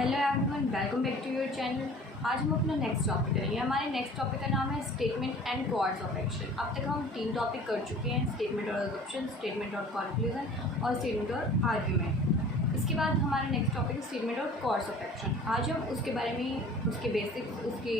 Hello everyone, welcome back to your channel. आज हम अपना नेक्स्ट टॉपिक करेंगे। हमारे नेक्स्ट टॉपिक का नाम है statement and course of action. अब तक हम 3 टॉपिक कर चुके हैं, स्टेटमेंट और अजम्पशन, स्टेटमेंट और कंक्लूजन और स्टेटमेंट और आर्ग्यूमेंट। इसके बाद हमारा नेक्स्ट टॉपिक है स्टेटमेंट और कोर्स ऑफ एक्शन। आज हम उसके बारे में, उसके बेसिक्स, उसके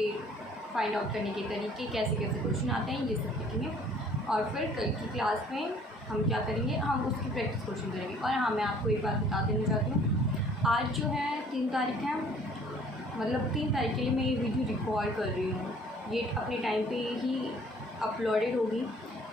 फाइंड आउट करने के तरीके, कैसे कैसे क्वेश्चन आते हैं, ये सब सीखेंगे। और फिर कल की क्लास में हम क्या करेंगे, हम उसकी प्रैक्टिस क्वेश्चन करेंगे। और हाँ, मैं आपको एक बात बता देना चाहती हूँ, आज जो है 3 तारीख है, मतलब 3 तारीख के लिए मैं ये वीडियो रिकॉर्ड कर रही हूँ। ये अपने टाइम पे ही अपलोडेड होगी,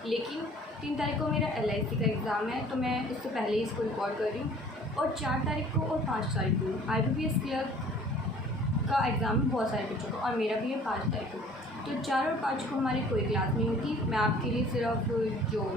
लेकिन 3 तारीख को मेरा LIC का एग्ज़ाम है, तो मैं उससे पहले ही इसको रिकॉर्ड कर रही हूँ। और 4 तारीख को और 5 तारीख को IBPS क्लर्क का एग्ज़ाम है बहुत सारे बच्चों का, और मेरा भी है 5 तारीख को। तो 4 और 5 को हमारी कोई क्लास नहीं होगी। मैं आपके लिए सिर्फ जो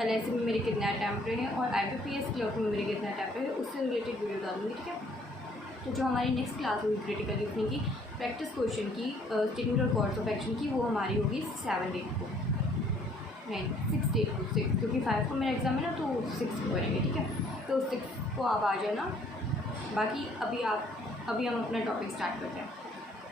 LIC में मेरे कितने अटैम्प्ट रहे हैं और IBPS क्लर्क में मेरे कितने अटैम्प्ट रहे हैं उससे रिलेटेड वीडियो डालूंगी, ठीक है। तो जो हमारी नेक्स्ट क्लास होगी क्रिटिकल रीजनिंग की प्रैक्टिस क्वेश्चन की, स्टेटमेंट और कोर्स ऑफ एक्शन की, वो हमारी होगी 7 डेट को, नहीं 6 डेट को, 6, क्योंकि 5 को मेरा एग्ज़ाम है ना, तो 6 को करेंगे, ठीक है। तो 6 को आप आ जाना। बाकी अभी हम अपना टॉपिक स्टार्ट करते हैं।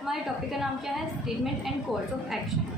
हमारे टॉपिक का नाम क्या है, statement and course of action.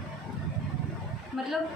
मतलब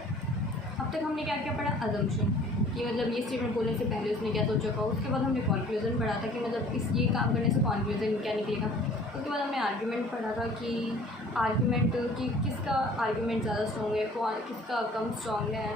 अब तक हमने क्या क्या पढ़ा, अजम्पशन, कि मतलब ये स्टेटमेंट बोलने से पहले उसने क्या सोचा होगा। उसके बाद हमने कॉन्क्लूजन पढ़ा था कि मतलब ये काम करने से कॉन्क्लूजन क्या निकलेगा। उसके बाद हमने आर्ग्यूमेंट पढ़ा था कि आर्ग्यूमेंट कि किसका आर्ग्यूमेंट ज़्यादा स्ट्रॉन्ग है, किसका कम स्ट्रॉन्ग है,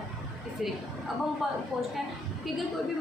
इस तरीके। अब हम पूछते हैं कि अगर कोई भी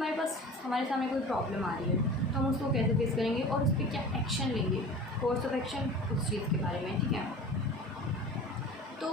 हमारे सामने कोई प्रॉब्लम आ रही है तो हम उसको कैसे फेस करेंगे और उस पर क्या एक्शन लेंगे, कोर्स ऑफ एक्शन उस चीज़ के बारे में, ठीक है। तो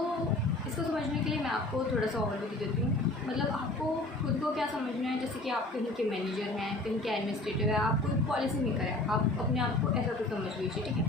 इसको समझने के लिए मैं आपको थोड़ा सा ओवरव्यू दे देती हूँ। मतलब आपको खुद को क्या समझना है, जैसे कि आप कहीं के मैनेजर हैं, कहीं के एडमिनिस्ट्रेटर है, आप कोई पॉलिसी मेकर है, आप अपने आप को ऐसा तो समझ लीजिए, ठीक है।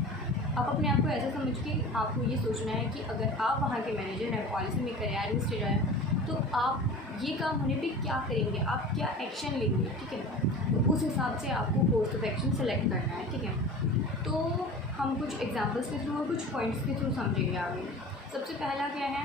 आप अपने आप को ऐसा समझ के आपको ये सोचना है कि अगर आप वहाँ के मैनेजर हैं, पॉलिसी मेकर है, एडमिनिस्ट्रेटर हैं, तो आप ये काम होने पर क्या करेंगे, आप क्या एक्शन लेंगे, ठीक है। तो उस हिसाब से आपको कोर्स ऑफ एक्शन सेलेक्ट करना है, ठीक है। तो हम कुछ एग्जाम्पल्स के थ्रू और कुछ पॉइंट्स के थ्रू समझेंगे आगे। सबसे पहला क्या है,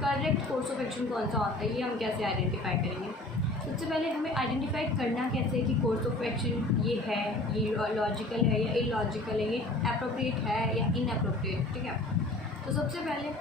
करेक्ट कोर्स ऑफ एक्शन कौन सा होता है, ये हम कैसे आइडेंटिफाई करेंगे। सबसे पहले हमें आइडेंटिफाई करना कैसे है कि कोर्स ऑफ एक्शन ये है, ये लॉजिकल है या इलॉजिकल है, ये अप्रोप्रिएट है या इनअप्रोप्रिएट, ठीक है। तो सबसे पहले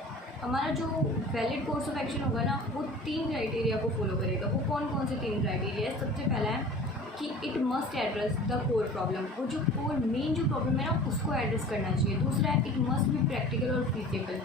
हमारा जो वैलिड कोर्स ऑफ एक्शन होगा ना, वो 3 क्राइटेरिया को फॉलो करेगा। वो कौन कौन से 3 क्राइटेरिया है। सबसे पहला है कि it must address the core problem, वो जो कोर मेन जो प्रॉब्लम है ना, उसको एड्रेस करना चाहिए। दूसरा है इट मस्ट बी प्रैक्टिकल और फीजिबल,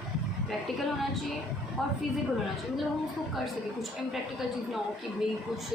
प्रैक्टिकल होना चाहिए और फिजिबल होना चाहिए, मतलब हम उसको कर सकें। कुछ इम्प्रैक्टिकल चीज़ ना हो कि भाई कुछ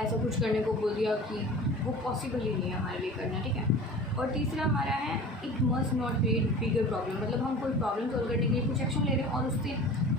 ऐसा कुछ करने को बोल दिया कि वो पॉसिबल ही नहीं है हमारे लिए करना, ठीक है। और तीसरा हमारा है it must not create bigger problem, मतलब हम कोई प्रॉब्लम सॉल्व करने के लिए कुछ एक्शन ले रहे हैं और उससे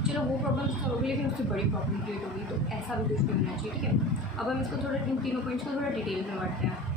चलो वो प्रॉब्लम सॉल्व होगी लेकिन उससे बड़ी प्रॉब्लम क्रिएट होगी, तो ऐसा भी कुछ नहीं होना चाहिए, ठीक है। अब हम इसको थोड़ा इन तीनों पॉइंट्स को थोड़ा डिटेल में बढ़ते हैं।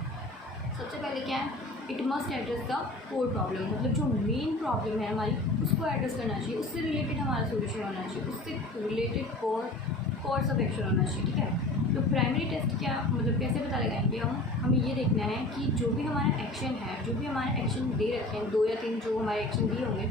सबसे पहले क्या है, it must address the core problem, मतलब जो मेन प्रॉब्लम है हमारी उसको एड्रेस करना चाहिए, उससे रिलेटेड हमारा सोल्यूशन होना चाहिए, उससे रिलेटेड कोर्स ऑफ एक्शन होना चाहिए, ठीक है। तो प्राइमरी टेस्ट क्या, मतलब कैसे पता लगाएंगे हमें ये देखना है कि जो भी हमारा एक्शन है, जो भी हमारे एक्शन दे रखे हैं, 2 या 3 जो हमारे एक्शन दिए होंगे,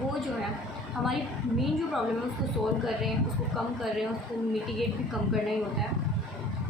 वो जो है हमारी मेन जो प्रॉब्लम है उसको सॉल्व कर रहे हैं, उसको कम कर रहे हैं, उसको मिटिगेट भी कम करना ही होता है।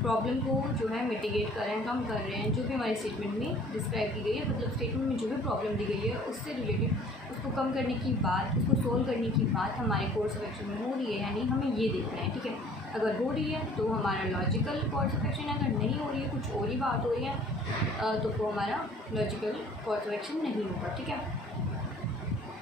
प्रॉब्लम को जो है मिटिगेट कर रहे हैं, कम कर रहे हैं, जो भी हमारे स्टेटमेंट में डिस्क्राइब की गई है, मतलब स्टेटमेंट में जो भी प्रॉब्लम दी गई है उससे रिलेटेड उसको कम करने की बात, उसको सोल्व करने की बात हमारे कोर्स ऑफ एक्शन में हो रही है या नहीं, हमें ये देखना है, ठीक है। अगर हो रही है तो हमारा लॉजिकल कोर्स ऑफ एक्शन है, अगर नहीं हो रही है, कुछ और ही बात हो रही है, तो वो हमारा लॉजिकल कोर्स ऑफ एक्शन नहीं होगा, ठीक है।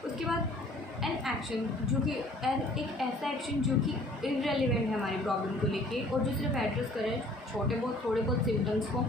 उसके बाद एन एक्शन, जो कि एक ऐसा एक्शन जो कि इररेलेवेंट है हमारी प्रॉब्लम को लेके और जो सिर्फ एड्रेस करे थोड़े बहुत सिम्टम्स को,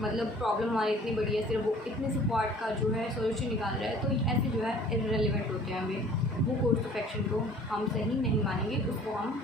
मतलब प्रॉब्लम हमारी इतनी बड़ी है, सिर्फ वो इतने से पार्ट का जो है सॉल्यूशन निकाल रहा है, तो ऐसे जो है इररेलेवेंट होते हैं हमें, वो कोर्स ऑफ एक्शन को हम सही नहीं मानेंगे, उसको हम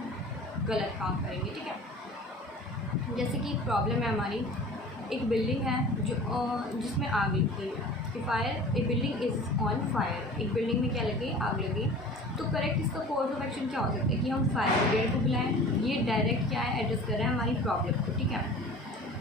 गलत काम करेंगे, ठीक है। जैसे कि प्रॉब्लम है हमारी, एक बिल्डिंग है जो जिसमें आग लगी है, ए बिल्डिंग इज़ ऑन फायर, एक बिल्डिंग में क्या लगी, आग लगी। तो करेक्ट इसका कोर्स ऑफ एक्शन क्या हो सकता है कि हम फायर ब्रिगेड को बुलाएं, ये डायरेक्ट क्या है, एड्रेस कर रहा है हमारी प्रॉब्लम को, ठीक है।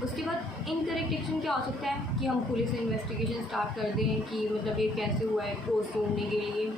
उसके बाद इनकरेक्ट एक्शन क्या हो सकता है कि हम पुलिस इन्वेस्टिगेशन स्टार्ट कर दें कि मतलब ये कैसे हुआ है, कोर्स ढूंढने के लिए।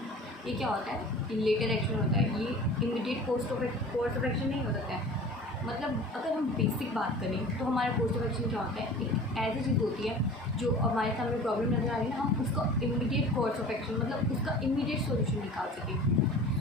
ये क्या होता है, लेटर एक्शन होता है, ये इमीडिएट कोर्स ऑफ एक्शन नहीं हो सकता है। मतलब अगर हम बेसिक बात करें तो हमारा कोर्स ऑफ एक्शन क्या होता है, एक ऐसी चीज़ होती है जो हमारे सामने प्रॉब्लम नज़र आ रही है ना, हम उसका इमीडिएट कोर्स ऑफ एक्शन मतलब उसका इमीडिएट सॉल्यूशन निकाल सकें।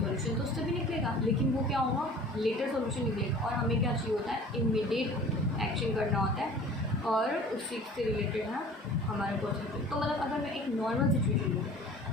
सॉल्यूशन तो उससे भी निकलेगा लेकिन वो क्या होगा, लेटर सॉल्यूशन निकलेगा। और हमें क्या चाहिए होता है, इमीडिएट एक्शन करना होता है और उस चीज़ से रिलेटेड है हमारे कोर्स ऑफ एक्शन। तो मतलब अगर मैं एक नॉर्मल सिचुएशन लूँ,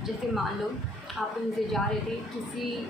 जैसे मान लो आप कहीं से जा रहे थे, किसी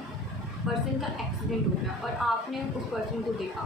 पर्सन का एक्सीडेंट हो गया और आपने उस पर्सन को देखा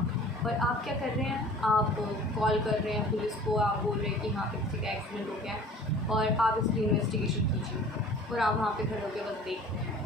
और आप क्या कर रहे हैं, आप कॉल कर रहे हैं पुलिस को, आप बोल रहे हैं कि हाँ पे किसी का एक्सीडेंट हो गया है और आप इसकी इन्वेस्टिगेशन कीजिए और आप वहाँ पे खड़े होकर बस देख रहे हैं।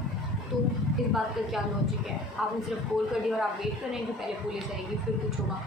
तो इस बात का क्या लॉजिक है, आपने सिर्फ कॉल कर दिया और आप वेट कर रहे हैं कि पहले पुलिस आएगी फिर कुछ होगा,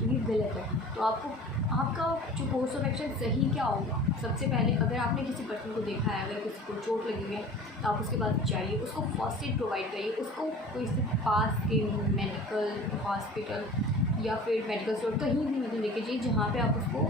तो ये गलत है। तो आपका जो कोर्स ऑफ एक्शन सही क्या होगा, सबसे पहले अगर आपने किसी पर्सन को देखा है, अगर किसी को चोट लगी हुई है तो आप उसके पास जाइए, उसको फर्स्ट एड प्रोवाइड करिए, उसको कोई से पास के मेडिकल हॉस्पिटल या फिर मेडिकल स्टोर कहीं भी मतलब लेके जाइए जहाँ पे आप उसको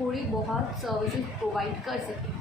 थोड़ी बहुत सर्विसेज प्रोवाइड कर सकें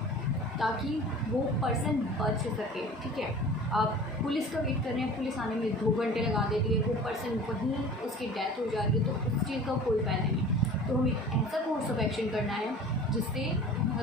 ताकि वो पर्सन बच सके। ठीक है, आप पुलिस का वेट कर रहे हैं, पुलिस आने में 2 घंटे लगा देती है, वो पर्सन वहीं उसकी डेथ हो जाती है, तो उस चीज़ का कोई फ़ायदा नहीं। तो हमें ऐसा कोर्स ऑफ एक्शन करना है जिससे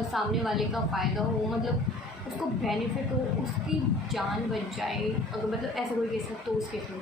सामने वाले का फ़ायदा हो, मतलब उसको बेनिफिट हो, उसकी जान बच जाए। अगर मतलब ऐसा कोई केस है तो उस केस में,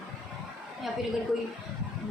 या फिर अगर कोई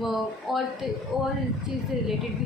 और चीज़ से रिलेटेड भी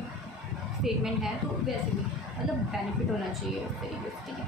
स्टेटमेंट है तो वैसे भी मतलब बेनिफिट होना चाहिए उस तरीके से। ठीक है,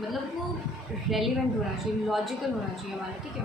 मतलब वो रेलिवेंट होना चाहिए, लॉजिकल होना चाहिए हमारा। ठीक है,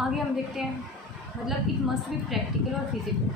आगे हम देखते हैं, मतलब इट मस्ट बी प्रैक्टिकल और फिजिबल,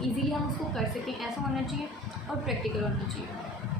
इजीली हम उसको कर सकें ऐसा होना चाहिए और प्रैक्टिकल होना चाहिए।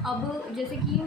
अब जैसे कि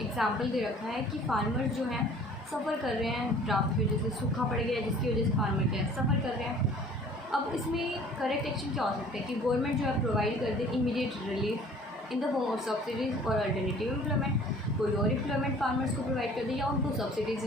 एग्जांपल दे रखा है कि फार्मर्स जो हैं सफ़र कर रहे हैं ड्राफ्ट की वजह से, सूखा पड़ गया है जिसकी वजह से फार्मर क्या है सफ़र कर रहे हैं। अब इसमें करेक्ट एक्शन क्या हो सकता है कि गवर्नमेंट जो है प्रोवाइड कर दे immediate relief in the form of subsidies और अल्टरनेटिव एम्प्लॉयमेंट, कोई और एम्प्लॉयमेंट फार्मर्स को प्रोवाइड कर दे या उनको सब्सिडीज़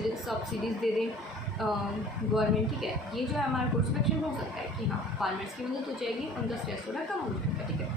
दे दे गवर्नमेंट। ठीक है, ये जो है हमारा कोर्स ऑफ एक्शन हो सकता है कि हाँ फार्मर्स की मदद हो जाएगी, उनका स्ट्रेस थोड़ा कम हो जाएगा। ठीक है,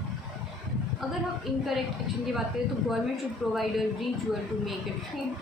अगर हम इनकरेक्ट एक्शन की बात करें तो government should provide a ritual to make it fame.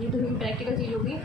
ये तो इम्प्रैक्टिकल चीज़ होगी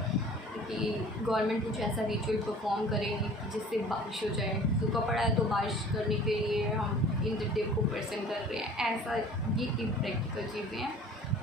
कि गवर्नमेंट कुछ ऐसा रिचुअल परफॉर्म करेगी जिससे बारिश हो जाए, सूखा पड़ा है तो बारिश करने के लिए हम इंद्रदेव को प्रसन्न कर रहे हैं, ऐसा ये इम्प्रैक्टिकल चीज़ें हैं।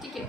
ठीक है,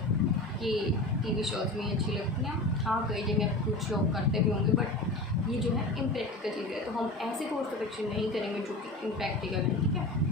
ये टीवी शोज़ में अच्छी लगती हैं, हाँ कई जगह कुछ लोग करते भी होंगे, बट ये जो है इम्प्रैक्टिकल चीज़ें है, तो हम ऐसे कोर्स ऑफ एक्शन नहीं करेंगे जो कि इम्प्रैक्टिकल है। ठीक है,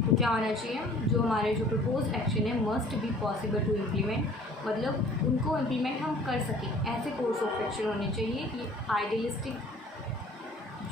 तो क्या होना चाहिए, जो हमारे जो प्रपोज एक्शन है must be possible to implement, मतलब उनको इम्प्लीमेंट हम कर सकें, ऐसे कोर्स ऑफ एक्शन होने चाहिए। ये आइडियलिस्टिक,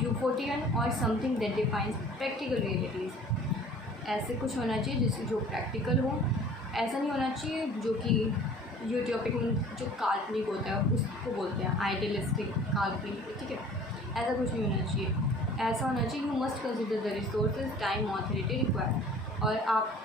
यूटोपियन और something that defines practical realities, ऐसे कुछ होना चाहिए जिससे जो प्रैक्टिकल हो। ऐसा नहीं होना चाहिए जो कि यूटोपिक जो काल्पनिक होता है उसको बोलते हैं आइडियलिस्टिक, काल्पनिक। ठीक है, ऐसा कुछ नहीं होना चाहिए, ऐसा होना चाहिए you must consider the resources time authority required, और आप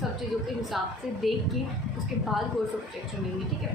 सब चीज़ों के हिसाब से देख के उसके बाद कोर्स ऑफ एक्शन लेंगे। ठीक है,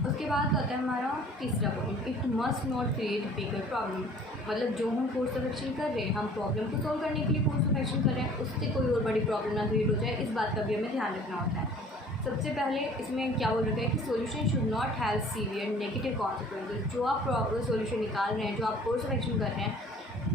उसके बाद आता है हमारा तीसरा point, it must not create bigger problem, मतलब जो हम कोर्स ऑफ एक्शन कर रहे हैं, हम प्रॉब्लम को सॉल्व करने के लिए कोर्स ऑफ एक्शन कर रहे हैं, उससे कोई और बड़ी प्रॉब्लम ना क्रिएट हो जाए, इस बात का भी हमें ध्यान रखना होता है। सबसे पहले इसमें क्या बोल रखा है कि solution should not have severe negative consequences, जो आप सोल्यूशन निकाल रहे हैं, जो आप कोर्स ऑफ एक्शन कर रहे हैं,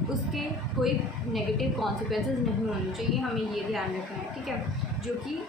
उसके कोई नेगेटिव कॉन्सिक्वेंसेज नहीं होने चाहिए, हमें ये ध्यान रखना है। ठीक है, जो कि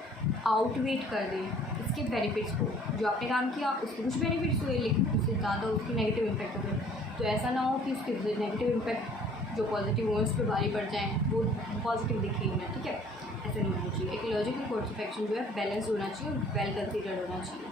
आउटवेट कर दें इसके बेनिफिट्स को, जो आपने काम किया उसके कुछ बेनिफिट्स हुए लेकिन उससे ज़्यादा उसकी नेगेटिव इम्पैक्ट हो गए, तो ऐसा ना हो कि उसके नेगेटिव इम्पैक्ट जो पॉजिटिव हो उस पर भारी पड़ जाएँ, वो पॉजिटिव दिखेगी ना। ठीक है, ऐसे नहीं होना चाहिए। एक लॉजिकल कोर्स ऑफ एक्शन जो है बैलेंस होना चाहिए और वेल कंसीडर्ड होना चाहिए।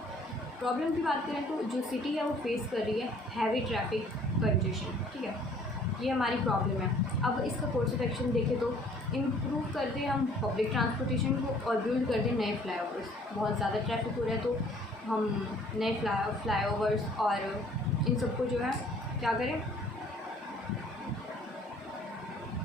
प्रॉब्लम की बात करें तो जो सिटी है वो फेस कर रही है हैवी ट्रैफिक कंजेशन। ठीक है, ये हमारी प्रॉब्लम है। अब इसका कोर्स ऑफ एक्शन देखें तो इम्प्रूव कर दें हम पब्लिक ट्रांसपोर्टेशन को और बिल्ड कर दें नए फ्लाईओवर्स। बहुत ज़्यादा ट्रैफिक हो रहा है तो हम नए फ्लाईओवर्स और इन सबको जो है क्या करें,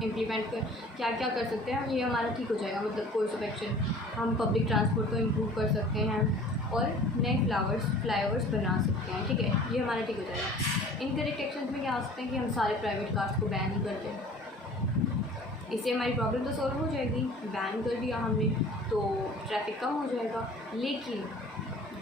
इम्प्लीमेंट कर क्या क्या कर सकते हैं, ये हमारा ठीक हो जाएगा। मतलब कोर्स ऑफ एक्शन हम पब्लिक ट्रांसपोर्ट को इम्प्रूव कर सकते हैं और नए फ्लाईओवर्स बना सकते हैं। ठीक है, ये हमारा ठीक हो जाएगा। इनकरेक्ट एक्शंस में क्या हो सकते हैं कि हम सारे प्राइवेट कार्स को बैन ही कर दें, इससे हमारी प्रॉब्लम तो सॉल्व हो जाएगी। बैन कर दिया हमने तो ट्रैफिक कम हो जाएगा, लेकिन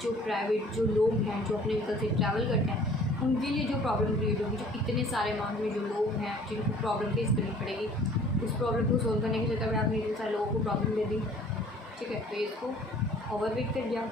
जो प्राइवेट जो लोग हैं जो अपने व्हीकल से ट्रैवल करते हैं उनके लिए जो प्रॉब्लम क्रिएट होगी, जो इतने सारे अमाउंट में जो लोग हैं जिनको प्रॉब्लम फेस करनी पड़ेगी, उस प्रॉब्लम को सोल्व करने के चक्कर में आपने इतने सारे लोगों को प्रॉब्लम दे दी, ठीक है, तो इसको ओवरवेट कर दिया।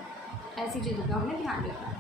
ऐसी चीज़ों का हमें ध्यान रखना है।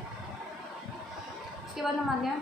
उसके बाद हम आते हैं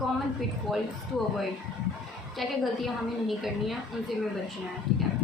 कॉमन पिटफॉल्स टू अवॉइड, क्या क्या गलतियाँ हमें नहीं करनी है, उनसे हमें बचना है, ठीक है।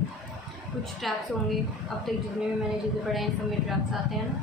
कुछ ट्रैप्स होंगे, अब तक जितने भी मैंने चीज़ें पढ़ाई इन सब में ट्रैप्स आते हैं ना,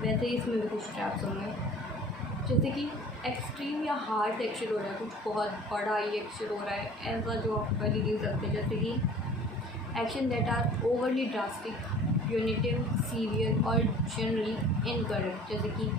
वैसे ही इसमें भी कुछ ट्रैप्स होंगे, जैसे कि एक्सट्रीम या हार्ड एक्शन हो रहा है, कुछ बहुत बड़ा ही एक्शन हो रहा है, ऐसा जो आप पहले देख सकते हैं, जैसे कि action that are overly drastic, punitive, severe और जनरली इनकरेक्ट, जैसे कि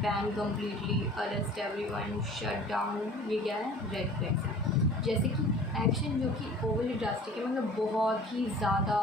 ban completely, arrest everyone, shut down, ये क्या है, रेड फ्लैग्स है। जैसे कि एक्शन जो कि ओवरली ड्रास्टिक है, मतलब बहुत ही ज़्यादा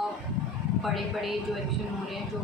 बड़े बड़े जो एक्शन हो रहे हैं, जो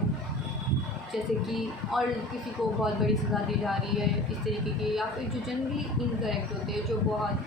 जैसे कि और किसी को बहुत बड़ी सज़ा दी जा रही है इस तरीके के, या फिर जो जनरली इनकरेक्ट होते हैं, जो बहुत,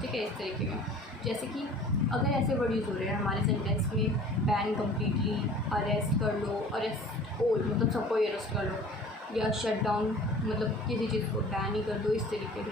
ठीक है, इस तरीके में। जैसे कि अगर ऐसे वर्ड यूज़ हो रहे हैं हमारे सेंटेंस में, बैन कम्प्लीटली, अरेस्ट कर लो, अरेस्ट ऑल मतलब सबको ही अरेस्ट कर लो, या शट डाउन मतलब किसी चीज़ को बैन ही कर दो, इस तरीके से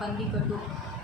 बंद ही कर दो।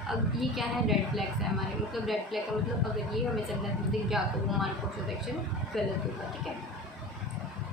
अब ये क्या है, रेड फ्लैग्स है हमारे, मतलब रेड फ्लैग का मतलब अगर ये हमें सेंटेंस में दिख जाए तो वो हमारे कोर्स ऑफ एक्शन गलत होगा, ठीक है।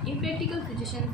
इम्प्रैक्टिकल सजेशन,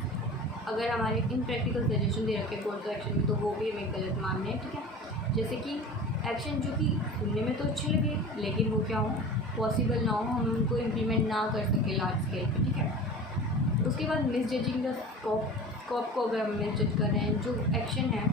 अगर हमारे इम्प्रैक्टिकल सजेशन दे रखे कोर्स ऑफ एक्शन में, तो वो भी हमें गलत मानने हैं, ठीक है। जैसे कि एक्शन जो कि सुनने में तो अच्छे लगे लेकिन वो क्या हो, पॉसिबल ना हो, हम उनको इम्प्लीमेंट ना कर सके लार्ज स्केल पर, ठीक है। उसके बाद मिस जजिंग द स्कोप को अगर हम मिस जज कर रहे हैं, जो एक्शन है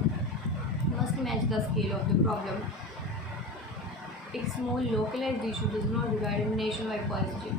must match the scale of the problem, एक small localized issue does not regard nationwide policy,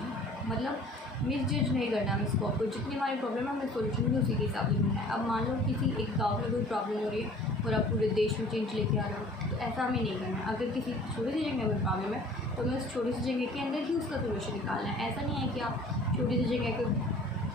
मतलब मिस जज नहीं करना हमें स्कोप को, जितनी हमारी प्रॉब्लम है हमें सोल्यूशन भी उसी के हिसाब से ढूंढना है। अब मान लो किसी एक गाँव में कोई प्रॉब्लम हो रही है और आप पूरे देश में चेंज लेके आ रहे हो, तो ऐसा हमें नहीं करना है। अगर किसी छोटी सी जगह में प्रॉब्लम है तो हमें उस छोटी सी जगह के अंदर ही उसका सोल्यूशन निकालना है। ऐसा नहीं है कि आप छोटी सी जगह के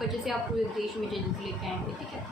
वजह से आप पूरे देश में चेंजेस लेके आएंगे, ठीक है।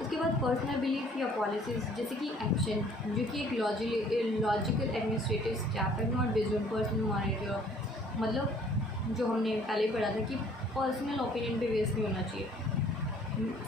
उसके बाद पर्सनल बिलीफ या पॉलिसीज़, जैसे कि एक्शन जो कि एक लॉजिकल एडमिनिस्ट्रेटिव स्टेप है, not based on personal moral, मतलब जो हमने पहले पढ़ा था कि पर्सनल ओपिनियन पे बेस नहीं होना चाहिए,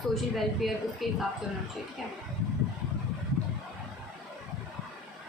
सोशल वेलफेयर उसके हिसाब से होना चाहिए, ठीक है।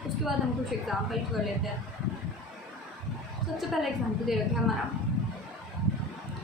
उसके बाद हम कुछ एग्जाम्पल कर लेते हैं। सबसे पहला एग्जाम्पल दे रखा है हमारा,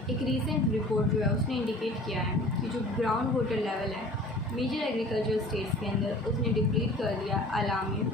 एक रीसेंट रिपोर्ट जो है उसने इंडिकेट किया है कि जो ग्राउंड वाटर लेवल है मेजर एग्रीकल्चर स्टेट्स के अंदर, उसने डिप्लीट कर दिया alarming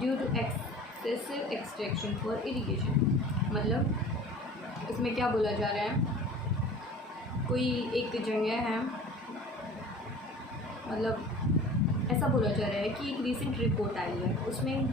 due to excessive extraction for irrigation. मतलब इसमें क्या बोला जा रहा है, कोई एक जगह है, मतलब ऐसा बोला जा रहा है कि एक रीसेंट रिपोर्ट आई है, उसमें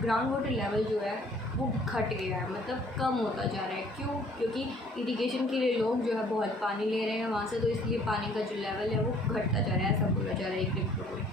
ग्राउंड वाटर लेवल जो है वो घट गया है, मतलब कम होता जा रहा है। क्यों? क्योंकि इरिगेशन के लिए लोग जो है बहुत पानी ले रहे हैं वहाँ से, तो इसलिए पानी का जो लेवल है वो घटता जा रहा है, ऐसा बोला जा रहा है एक रिपोर्ट में।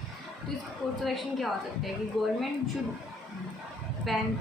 तो इसका कोर्स ऑफ एक्शन क्या हो सकता है कि government should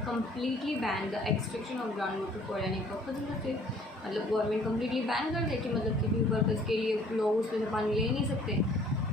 completely ban the extraction of groundwater for any purpose in the state, मतलब गवर्नमेंट कम्प्लीटली बैन कर दे कि मतलब किसी पर्पज़ के लिए लोग उसमें से पानी ले ही नहीं सकते।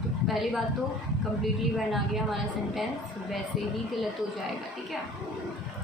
तो पहली बात तो कम्प्लीटली बैन आ गया, हमारा सेंटेंस वैसे ही गलत हो जाएगा, ठीक है,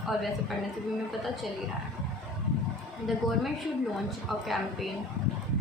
और वैसे पढ़ने से भी हमें पता चल ही रहा है। The government should launch a campaign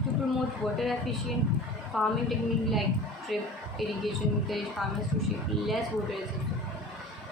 to promote water efficient farming technique like drip irrigation, encourage farmers to shift less water resources।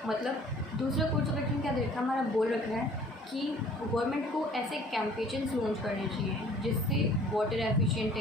मतलब दूसरा कोर्स ऑफ एक्शन क्या दे रखा है हमारा, बोल रखा है कि गवर्नमेंट को ऐसे कैंपेन्स लॉन्च करने चाहिए जिससे वाटर एफिशिएंट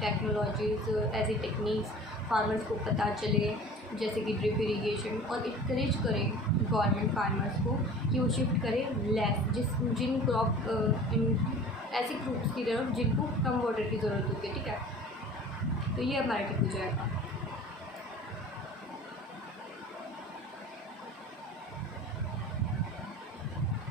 टेक्नोलॉजीज़, ऐसी टेक्निक्स फार्मर्स को पता चले, जैसे कि ड्रिप इरीगेशन, और इनकरेज करें गवर्नमेंट फार्मर्स को कि वो शिफ्ट करें जिन क्रॉप ऐसे फ्रूट्स की तरफ जिनको कम वाटर की ज़रूरत होती है, ठीक है। तो ये हमारा ठीक हो जाएगा।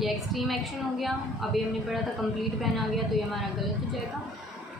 ये एक्सट्रीम एक्शन हो गया, अभी हमने पढ़ा था कंप्लीट बैन आ गया, तो ये हमारा गलत हो जाएगा,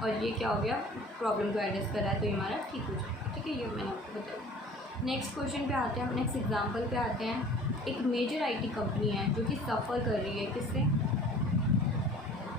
और ये क्या हो गया, प्रॉब्लम को एड्रेस कर रहा है, तो ये हमारा ठीक हो जाएगा, ठीक है। ये मैंने आपको बताया। नेक्स्ट क्वेश्चन पे आते हैं, नेक्स्ट एग्जांपल पे आते हैं। एक मेजर आईटी कंपनी है जो कि सफ़र कर रही है किससे,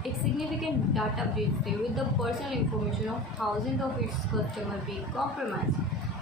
एक सिग्निफिकेंट डाटा ब्रीच से, with the personal information of thousand of its customer being compromise.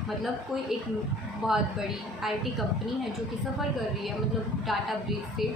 मतलब कोई एक बहुत बड़ी आईटी कंपनी है जो कि सफ़र कर रही है, मतलब डाटा ब्रीच से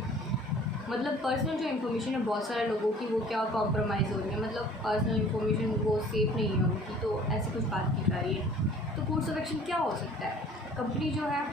मतलब पर्सनल जो इन्फॉर्मेशन है बहुत सारे लोगों की वो क्या कॉम्प्रोमाइज़ हो रही है, मतलब पर्सनल इन्फॉर्मेशन वो सेफ नहीं है उनकी, तो ऐसी कुछ बात की जा रही है। तो कोर्स ऑफ एक्शन क्या हो सकता है? कंपनी जो है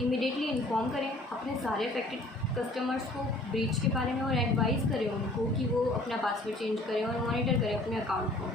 इमीडिएटली इन्फॉर्म करें अपने सारे अफेक्टेड कस्टमर्स को ब्रीच के बारे में और एडवाइस करें उनको कि वो अपना पासवर्ड चेंज करें और मॉनिटर करें अपने अकाउंट को।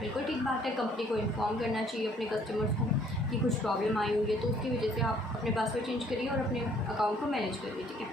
बिल्कुल ठीक बात है, कंपनी को इन्फॉर्म करना चाहिए अपने कस्टमर्स को कि कुछ प्रॉब्लम आई हुई है, तो उसकी वजह से आप अपने पासवर्ड चेंज करिए और अपने अकाउंट को मैनेज करिए। ठीक है,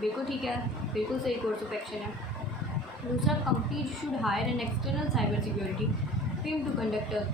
बिल्कुल ठीक है, बिल्कुल सही कोर्स ऑफ एक्शन है। दूसरा, company should hire an external cyber security team to conduct a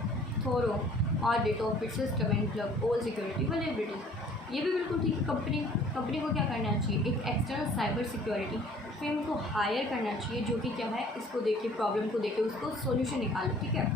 thorough audit of its system and plug all security vulnerabilities. ये भी बिल्कुल ठीक है, कंपनी को क्या करना चाहिए, एक एक्सटर्नल साइबर सिक्योरिटी टीम को हायर करना चाहिए जो कि क्या है, इसको देखे, प्रॉब्लम को देखे, उसको सोल्यूशन निकालो। ठीक है,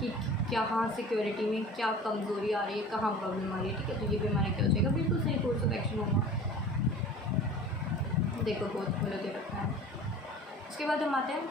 कि क्या हाँ सिक्योरिटी में क्या कमज़ोरी आ रही है, कहाँ प्रॉब्लम आ रही है। ठीक है, तो ये भी हमारा क्या हो जाएगा, बिल्कुल सही कोर्स ऑफ एक्शन होगा। देखो बहुत खोलो दे रखा है। उसके बाद हम आते हैं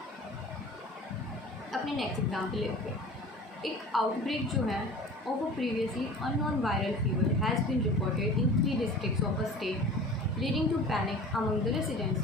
अपने नेक्स्ट एग्जाम्पल लेके। एक आउटब्रेक जो है of a previously unknown viral fever has been reported in 3 districts of a state leading to panic among the residents.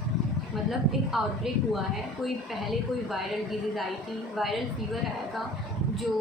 मतलब एक आउटब्रेक हुआ है, पहले कोई वायरल डिजीज़ आई थी, वायरल फीवर आया था, जो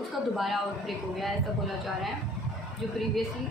उसका दोबारा आउटब्रेक हो गया, ऐसा बोला जा रहा है। जो प्रीवियसली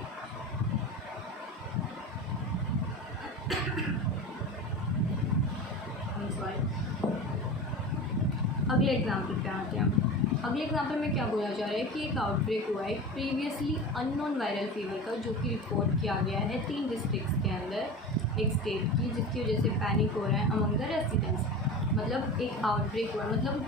अगले एग्जाम्पल पे आते हैं। अगले एग्जाम्पल में क्या बोला जा रहा है कि एक आउटब्रेक हुआ है प्रीवियसली अननोन वायरल फीवर का, जो कि रिपोर्ट किया गया है 3 डिस्ट्रिक्ट्स के अंदर एक स्टेट की, जिसकी वजह से पैनिक हो रहा है अमंग द रेसिडेंट्स। मतलब एक आउटब्रेक हुआ, मतलब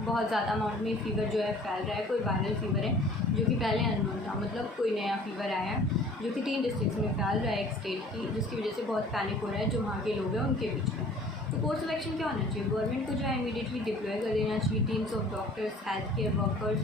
बहुत ज़्यादा अमाउंट में फीवर जो है फैल रहा है, कोई वायरल फीवर है जो कि पहले अननोन था, मतलब कोई नया फीवर आया है जो कि 3 डिस्ट्रिक्ट्स में फैल रहा है एक स्टेट की, जिसकी वजह से बहुत पैनिक हो रहा है जो वहाँ के लोग हैं उनके बीच में। तो कोर्स ऑफ एक्शन क्या होना चाहिए, गवर्नमेंट को जो है इमीडिएटली डिप्लॉय कर देना चाहिए teams of doctors, health care workers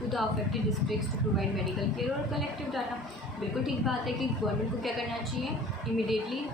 to the affected districts to provide medical care और कलेक्टिव डाटा। बिल्कुल ठीक बात है कि गवर्नमेंट को क्या करना चाहिए, इमीडिएटली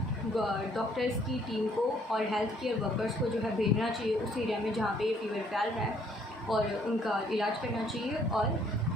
डॉक्टर्स की टीम को और हेल्थ केयर वर्कर्स को जो है भेजना चाहिए उस एरिया में जहाँ पे ये फीवर फैल रहा है और उनका इलाज करना चाहिए और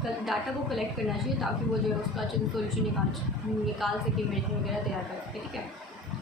डाटा को कलेक्ट करना चाहिए ताकि वो जो है उसका सोल्यूशन निकाल सके, मेडिसिन वगैरह तैयार कर सके। ठीक है,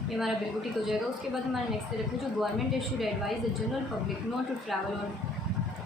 ये हमारा बिल्कुल ठीक हो जाएगा। उसके बाद हमारा नेक्स्ट स्टेप है जो government should advise the general public not to travel और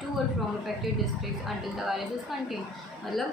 टू और from affected district until the virus is contain. मतलब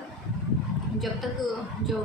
जब तक जो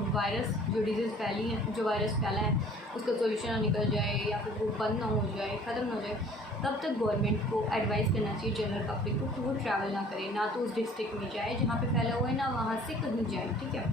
डिजीज़ फैली है, जो वायरस फैला है उसका सोल्यूशन ना निकल जाए या फिर वो बंद ना हो जाए, ख़त्म ना हो जाए, तब तक गवर्नमेंट को एडवाइस करना चाहिए जनरल पब्लिक को कि वो ट्रैवल ना करे, ना तो उस डिस्ट्रिक्ट में जाए जहाँ पे फैला हुआ है, ना वहाँ से कहीं जाए। ठीक है,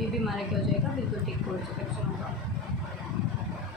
ये भी हमारा क्या हो जाएगा, बिल्कुल ठीक कोर्स ऑफ एक्शन होगा।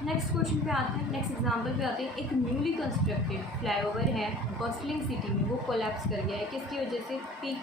नेक्स्ट क्वेश्चन पे आते हैं, नेक्स्ट एग्जांपल पे आते हैं। एक न्यूली कंस्ट्रक्टेड फ्लाईओवर है बस्लिंग सिटी में, वो कोलैप्स कर गया है, किसकी वजह से, पीक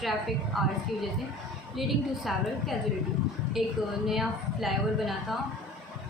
ट्रैफिक आवर्स की वजह से, लीडिंग टू सेवरल कैजुअलिटी। एक नया फ्लाईओवर बना था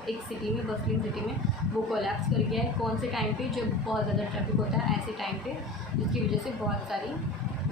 एक सिटी में, बस्लिंग सिटी में, वो कोलैप्स कर गया है। कौन से टाइम पे, जब बहुत ज़्यादा ट्रैफिक होता है ऐसे टाइम पे, जिसकी वजह से बहुत सारी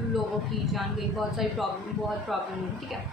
लोगों की जान गई, बहुत प्रॉब्लम हुई। ठीक है,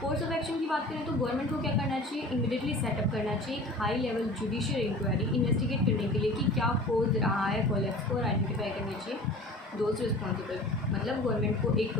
कोर्स ऑफ एक्शन की बात करें तो गवर्नमेंट को क्या करना चाहिए, इमीडिएटली सेटअप करना चाहिए एक high level judicial inquiry investigate करने के लिए कि क्या कोज रहा है कोलैप्स को, और आइडेंटिफाई करनी चाहिए दोज रिस्पॉन्सिबल। मतलब गवर्नमेंट को एक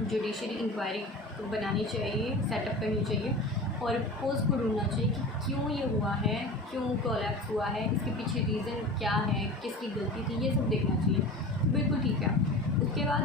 जुडिशियल इंक्वायरी बनानी चाहिए, सेटअप करनी चाहिए और कोज को ढूंढना चाहिए कि क्यों ये हुआ है, क्यों कोलैप्स हुआ है, इसके पीछे रीज़न क्या है, किसकी गलती थी, ये सब देखना चाहिए। बिल्कुल ठीक है। उसके बाद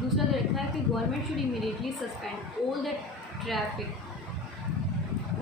दूसरा जो रखा है कि government should immediately suspend all the traffic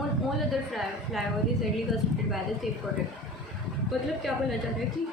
on all other flyover is readily constructed by the state project. मतलब क्या बोलना चाहता है कि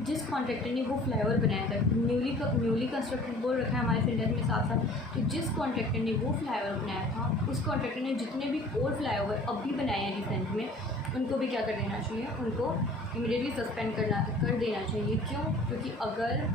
जिस कॉन्ट्रैक्टर ने वो फ्लाईओवर बनाया था, न्यूली कंस्ट्रक्टेड बोल रखा है हमारे सेंटेंस में साथ साथ, तो जिस कॉन्ट्रैक्टर ने वो फ्लाईओवर बनाया था उस कॉन्ट्रैक्टर ने जितने भी और फ्लाईओवर अब भी बनाए हैं रिसेंट में, उनको भी क्या कर देना चाहिए, उनको इमीडिएटली सस्पेंड कर देना चाहिए। क्यों? क्योंकि अगर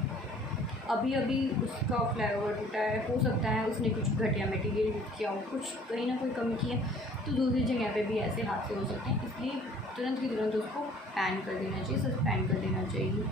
अभी उसका फ्लाईओवर टूटा है, हो सकता है उसने कुछ घटिया मटेरियल यूज़ किया हो, कुछ कहीं ना कोई कमी की है, तो दूसरी जगह पे भी ऐसे हादसे हो सकते हैं, इसलिए तुरंत की तुरंत उसको बैन कर देना चाहिए, सस्पेंड कर देना चाहिए।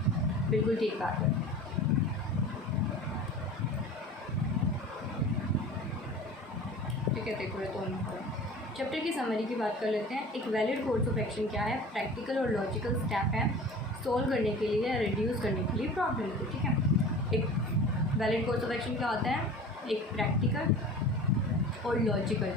बिल्कुल ठीक बात है। ठीक है, देखो तो चैप्टर की समरी की बात कर लेते हैं। एक वैलिड कोर्स ऑफ एक्शन क्या है, प्रैक्टिकल और लॉजिकल स्टेप है सॉल्व करने के लिए या रिड्यूस करने के लिए प्रॉब्लम को। ठीक है, एक वैलिड कोर्स ऑफ एक्शन क्या होता है, एक प्रैक्टिकल और लॉजिकल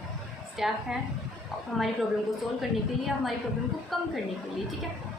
स्टेप है हमारी प्रॉब्लम को सॉल्व करने के लिए, हमारी प्रॉब्लम को कम करने के लिए, ठीक है।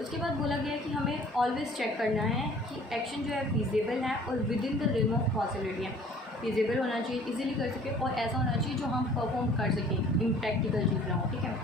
उसके बाद बोला गया है कि हमें ऑलवेज चेक करना है कि एक्शन जो है फीजेबल है और within the realm of possibility है। फीजेबल होना चाहिए, इजीली कर सके, और ऐसा होना चाहिए जो हम परफॉर्म कर सकें, इम्प्रैक्टिकल चीज़ ना हो, ठीक है।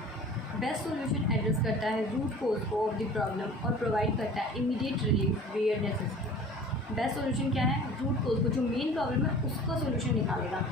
बेस्ट सॉल्यूशन एड्रेस करता है रूट कोज को ऑफ द प्रॉब्लम और प्रोवाइड करता है immediate relief where necessary. Best solution क्या है? रूट कोज को, जो मेन प्रॉब्लम है उसका सॉल्यूशन निकालेगा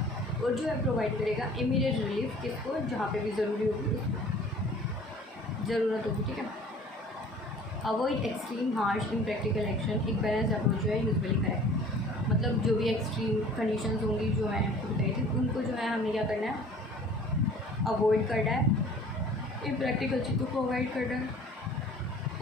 और जो है प्रोवाइड करेगा इमीडिएट रिलीफ किसको, जहाँ पे भी ज़रूरी होगी उसको ज़रूरत होगी, ठीक है। Avoid extreme harsh impractical action, एक बैलेंस अप्रोच जो है यूजुअली करेक्ट। मतलब जो भी एक्सट्रीम कंडीशंस होंगी जो मैंने आपको बताई थी, उनको जो है हमें क्या करना है, अवॉइड करना है, इम्प्रैक्टिकल चीज़ों को अवॉइड करना है।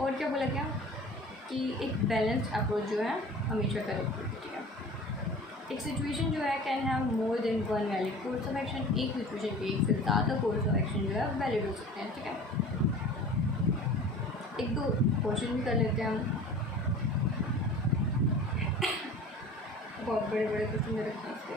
और क्या बोला गया कि एक बैलेंस्ड अप्रोच जो है हमेशा करेक्ट होगी, ठीक है। एक सिचुएशन जो है can have more than one valid course of action, एक सिचुएशन पे एक से ज़्यादा कोर्स ऑफ एक्शन जो है वैलिड हो सकते हैं, ठीक है। एक दो क्वेश्चन भी कर लेते हैं हम, बहुत बड़े बड़े क्वेश्चन मेरे पास के,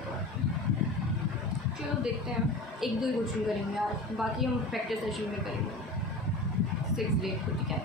चलो देखते हैं। एक दो ही क्वेश्चन करेंगे आज, बाकी हम प्रैक्टिस सेशन में करेंगे 6 डेट को, ठीक है।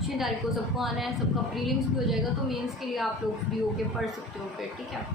6 तारीख को सबको आना है, सबका प्रीलिम्स भी हो जाएगा, तो मेंस के लिए आप लोग फ्री होके पढ़ सकते हो फिर, ठीक है।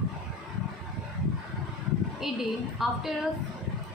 A day after a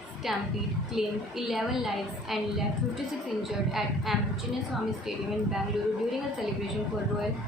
stampede claimed 11 lives and left 56 injured at M. Chinnaswamy Stadium in Bangalore during a celebration for Royal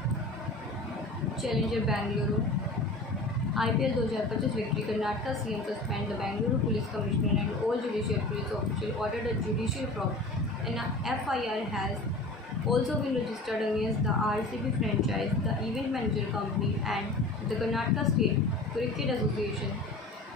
Challenger Bangalore IPL 2025 victory. Karnataka CM suspend the Bangalore Police Commissioner and all judicial police officials, ordered a judicial probe. An FIR has also been registered against the RCB franchise, the event manager company, and the Karnataka State Cricket Association.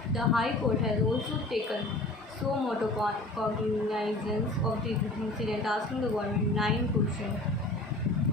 The High Court has also taken suo motu cognizance of the incident, asking the government 9 questions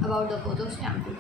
about the cause of stampede.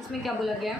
इसमें क्या बोला गया,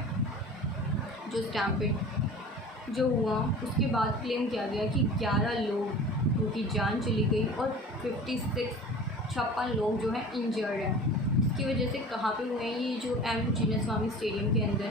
जो stampede जो हुआ उसके बाद claim किया गया कि 11 लोग उनकी जान चली गई और 56 लोग जो हैं इंजर्ड हैं। इसकी वजह से कहाँ पे हुए हैं, ये जो एम चिन्नास्वामी स्टेडियम के अंदर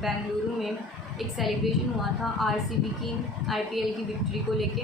बेंगलुरु में एक सेलिब्रेशन हुआ था आरसीबी की आईपीएल की विक्ट्री को लेके।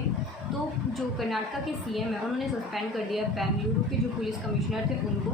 तो जो कर्नाटका के सीएम हैं उन्होंने सस्पेंड कर दिया बेंगलुरु के जो पुलिस कमिश्नर थे उनको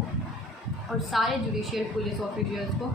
और सारे जुडिशियल पुलिस ऑफिसर्स को,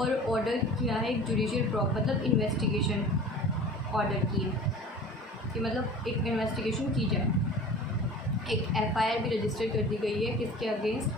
और ऑर्डर किया है एक जुडिशियल प्रॉब मतलब इन्वेस्टिगेशन ऑर्डर की है कि मतलब एक इन्वेस्टिगेशन की जाए। एक एफआईआर भी रजिस्टर कर दी गई है किसके अगेंस्ट,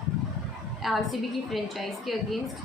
आरसीबी की फ्रेंचाइज के अगेंस्ट,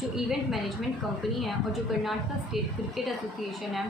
जो इवेंट मैनेजमेंट कंपनी है और जो कर्नाटका स्टेट क्रिकेट एसोसिएशन है,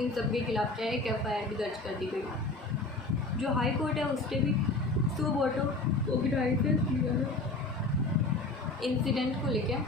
इन सब के खिलाफ चाहे एक एफआईआर भी दर्ज कर दी गई। जो हाई कोर्ट है उसने भी सो मोटो ऑर्गेनाइजर्स किया है इंसिडेंट को लेकर,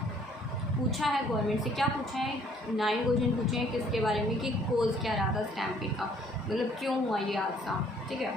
पूछा है गवर्नमेंट से। क्या पूछा है, 9 क्वेश्चन पूछे हैं किसके बारे में, कि कोज क्या रहा था स्टैम्पेड का, मतलब क्यों हुआ ये हादसा, ठीक है।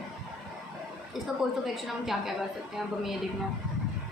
इसका कोर्स ऑफ एक्शन हम क्या क्या कर सकते हैं, अब हमें ये देखना है।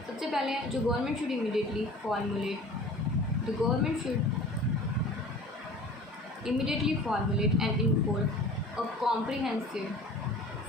सबसे पहले जो government should immediately formulate and enforce a comprehensive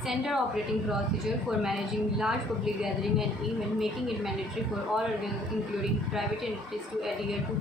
Center operating procedure for managing large public gathering and event, making it mandatory for all organizations including private entities to adhere to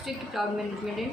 strict crowd management and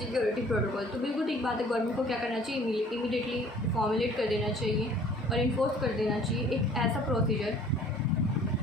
security protocol। तो बिल्कुल ठीक बात है, government को क्या करना चाहिए, immediately formulate कर देना चाहिए और इन्फोर्स कर देना चाहिए एक ऐसा प्रोसीजर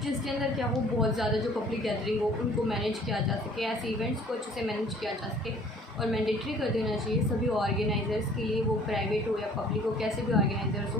जिसके अंदर क्या हो, बहुत ज़्यादा जो पब्लिक गैदरिंग हो उनको मैनेज किया जा सके, ऐसे इवेंट्स को अच्छे से मैनेज किया जा सके, और मैंडेटरी कर देना चाहिए सभी ऑर्गेनाइजर्स के लिए, वो प्राइवेट हो या पब्लिक हो, कैसे भी ऑर्गेनाइजर्स हो,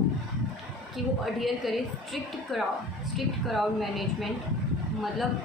कि वो अडियर करे स्ट्रिक्ट क्राउड मैनेजमेंट, मतलब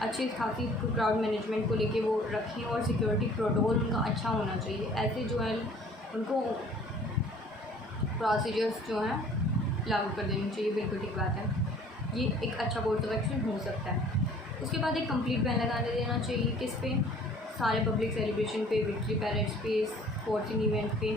अच्छी खासी क्राउड मैनेजमेंट को लेके वो रखें, और सिक्योरिटी प्रोटोकॉल उनका अच्छा होना चाहिए। ऐसे जो है उनको प्रोसीजर्स जो हैं लागू कर देनी चाहिए, बिल्कुल ठीक बात है। ये एक अच्छा कोर्स ऑफ एक्शन हो सकता है। उसके बाद एक कंप्लीट बैन लगा देना चाहिए किस पे, सारे पब्लिक सेलिब्रेशन पे, विक्ट्री पैरेड्स पे, स्पोर्ट्सिंग इवेंट पे,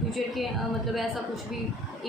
फ्यूचर के मतलब ऐसा कुछ भी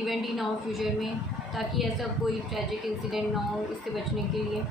इवेंट ही ना हो फ्यूचर में, ताकि ऐसा कोई ट्रैजिक इंसिडेंट ना हो। इससे बचने के लिए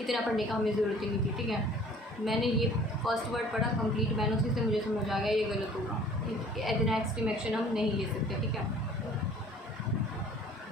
इतना पढ़ने का हमें ज़रूरत ही नहीं थी, ठीक है। मैंने ये फर्स्ट वर्ड पढ़ा कंप्लीट बैन, उसी से मुझे समझ आ गया ये गलत होगा, इतना एक्सट्रीम एक्शन हम नहीं ले सकते, ठीक है।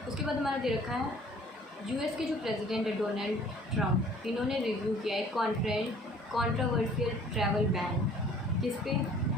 उसके बाद हमारा दे रखा है यूएस के जो प्रेसिडेंट है डोनाल्ड ट्रंप, इन्होंने रिव्यू किया है कॉन्ट्रावर्शियल ट्रैवल बैन, किस पे,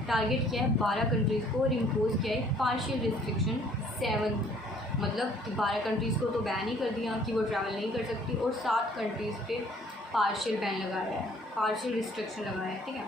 टारगेट किया है 12 कंट्रीज़ को और इम्पोज किया है पार्शियल रिस्ट्रिक्शन 7, मतलब 12 कंट्रीज़ को तो बैन ही कर दिया कि वो ट्रैवल नहीं कर सकती, और 7 कंट्रीज़ पे पार्शियल बैन लगाया है, पार्शियल रिस्ट्रिक्शन लगाया है। ठीक है,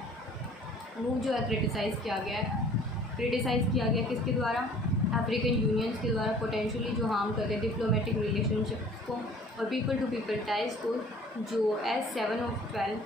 मूव जो है क्रिटिसाइज़ किया गया किसके द्वारा? अफ्रीकन यूनियंस के द्वारा, पोटेंशियली जो हार्म करते हैं डिप्लोमेटिक रिलेशनशिप्स को और पीपल टू पीपल टाइज को, जो as 7 of 12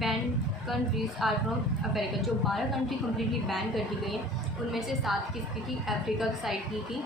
ban countries are from Africa. जो 12 कंट्री कम्प्लीटली बैन कर दी गई हैं, उनमें से 7 किसकी थी? अफ्रीका की साइड की थी।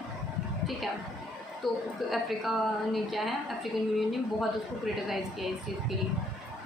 ठीक है, तो अफ्रीका ने क्या है, अफ्रीकन यूनियन ने बहुत उसको क्रिटिसाइज़ किया इस चीज़ के लिए।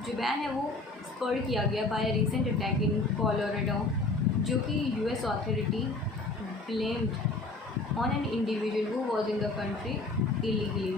जो बैन है वो स्पर्ड किया गया by recent attack in Colorado, जो कि US authority blamed on an individual who was in the country illegally.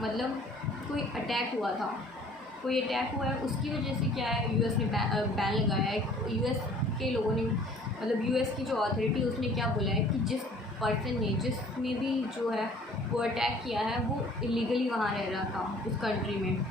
मतलब कोई अटैक हुआ है, उसकी वजह से क्या है, यूएस ने बैन लगाया है। यूएस के लोगों ने, मतलब यूएस की जो अथॉरिटी उसने क्या बोला है कि जिस पर्सन ने, जिसने भी जो है वो अटैक किया है, वो इलीगली वहाँ रह रहा था उस कंट्री में,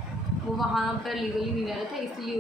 वो वहाँ पर लीगली नहीं रह रहा था, इसलिए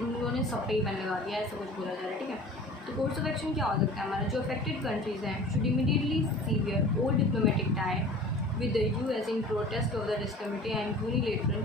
उन्होंने सब पे ही बैन लगा दिया, ऐसा कुछ बोला जा रहा है। ठीक है, तो कोर्स ऑफ एक्शन क्या हो सकता है हमारा? जो अफेक्टेड कंट्रीज़ हैं should immediately sever all diplomatic tie with the US in protest of the डिस्कमिटी एंड यूनिलेटरल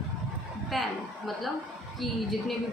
बैन। मतलब कि जितने भी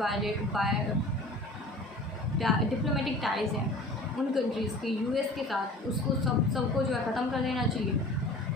डिप्लोमेटिक टाइज़ हैं उन कंट्रीज़ के यूएस के साथ, उसको सबको जो है ख़त्म कर देना चाहिए।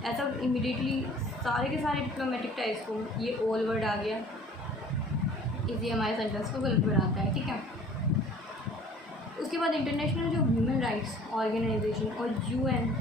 ऐसा इमीडिएटली सारे के सारे डिप्लोमेटिक टाइज़ को, ये ऑल वर्ड आ गया, इसी हमारे सेंटेंस को गलत बनाता है। ठीक है, उसके बाद इंटरनेशनल जो ह्यूमन राइट्स ऑर्गेनाइजेशन और यूएन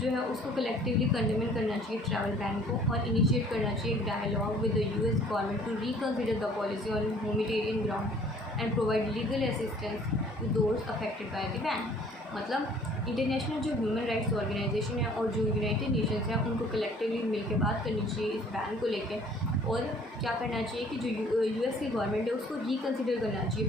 जो है उसको कलेक्टिवली कंडेम करना चाहिए ट्रैवल बैन को, और इनिशिएट करना चाहिए dialogue with the US government to reconsider the policy on humanitarian ground and provide legal assistance to those affected by the ban. मतलब इंटरनेशनल जो ह्यूमन राइट्स ऑर्गेनाइजेशन है और जो यूनाइटेड नेशंस हैं, उनको कलेक्टिवली मिलकर बात करनी चाहिए इस बैन को लेकर, और क्या करना चाहिए कि जो यूएस की गवर्नमेंट है उसको रिकन्सिडर करना चाहिए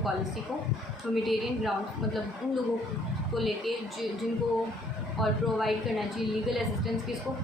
पॉलिसी को ह्यूमैनिटेरियन ग्राउंड, मतलब उन लोगों को लेके जिनको, और प्रोवाइड करना चाहिए लीगल असिस्टेंस किसको?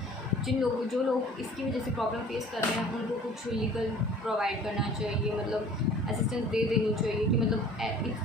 जो लोग इसकी वजह से प्रॉब्लम फेस कर रहे हैं, उनको कुछ लीगल प्रोवाइड करना चाहिए, मतलब असिस्टेंस दे देनी चाहिए कि मतलब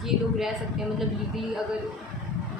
ये लोग रह सकते हैं, मतलब लीगली अगर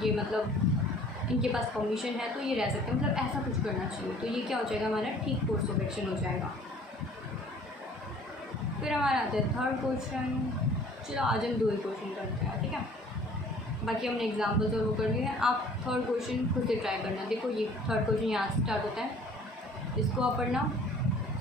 ये मतलब इनके पास परमिशन है तो ये रह सकते हैं, मतलब ऐसा कुछ करना चाहिए। तो ये क्या हो जाएगा हमारा? ठीक कोर्स ऑफ एक्शन हो जाएगा। फिर हमारा आता है थर्ड क्वेश्चन। चलो आज हम 2 ही क्वेश्चन करते हैं। ठीक है, बाकी हमने एग्जाम्पल तो वो कर लिए हैं। आप थर्ड क्वेश्चन खुद से ट्राई करना। देखो ये थर्ड क्वेश्चन यहाँ से स्टार्ट होता है, इसको आप पढ़ना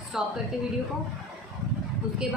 स्टॉप करके वीडियो को, उसके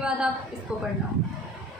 बाद आप इसको पढ़ना,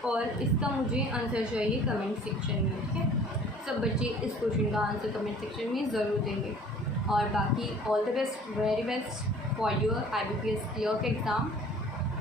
और इसका मुझे आंसर चाहिए कमेंट सेक्शन में। ठीक है, सब बच्चे इस क्वेश्चन का आंसर कमेंट सेक्शन में ज़रूर देंगे। और बाकी all the best, very best for your IBPS clear exam.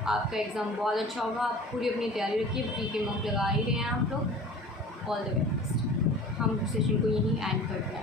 आपका एग्ज़ाम बहुत अच्छा होगा, आप पूरी अपनी तैयारी रखिए, प्री के मॉक लगा ही रहे हैं आप लोग। All the best. हम सेशन को यहीं एंड करते हैं।